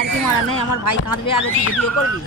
আর কি মারা নেই, আমার ভাই কাঁদবে আর তুই ভিডিও করবি?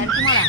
আর কি মারা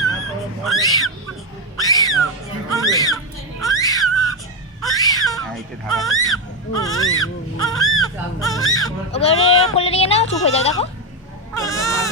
ওকে কোলে নিয়ে নাও, চুপ হয়ে যাবে দেখো,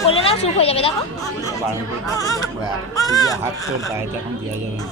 কোলে নাও, চুপ হয়ে যাবে দেখো। হাত তোর গায়ে এখন দেওয়া যাবে না।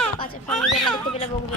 অত কাছে ফোন নিয়ে যেও না, দেখতে পেলে বকবে।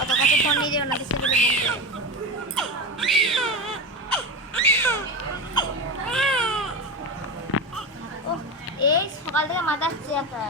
অত কাছে ফোন নিয়ে যেও না, দেখতে পেলে বকবে। ও এই সকাল থেকে মাতাচ্ছে একা।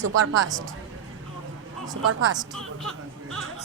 Super fast, super fast.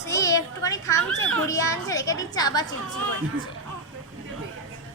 সেই একটুখানি থামছে, ঘুরিয়ে আনছে, রেখে দিচ্ছে, আবার চিৎচির করছে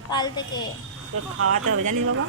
কাল থেকে। তোর খাওয়াতে হবে জানিস বাবা।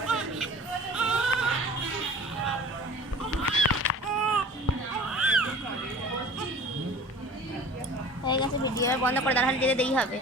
হয়ে গেছে ভিডিও, বন্ধ করে দাঁড়ালে যেতে দেরি হবে।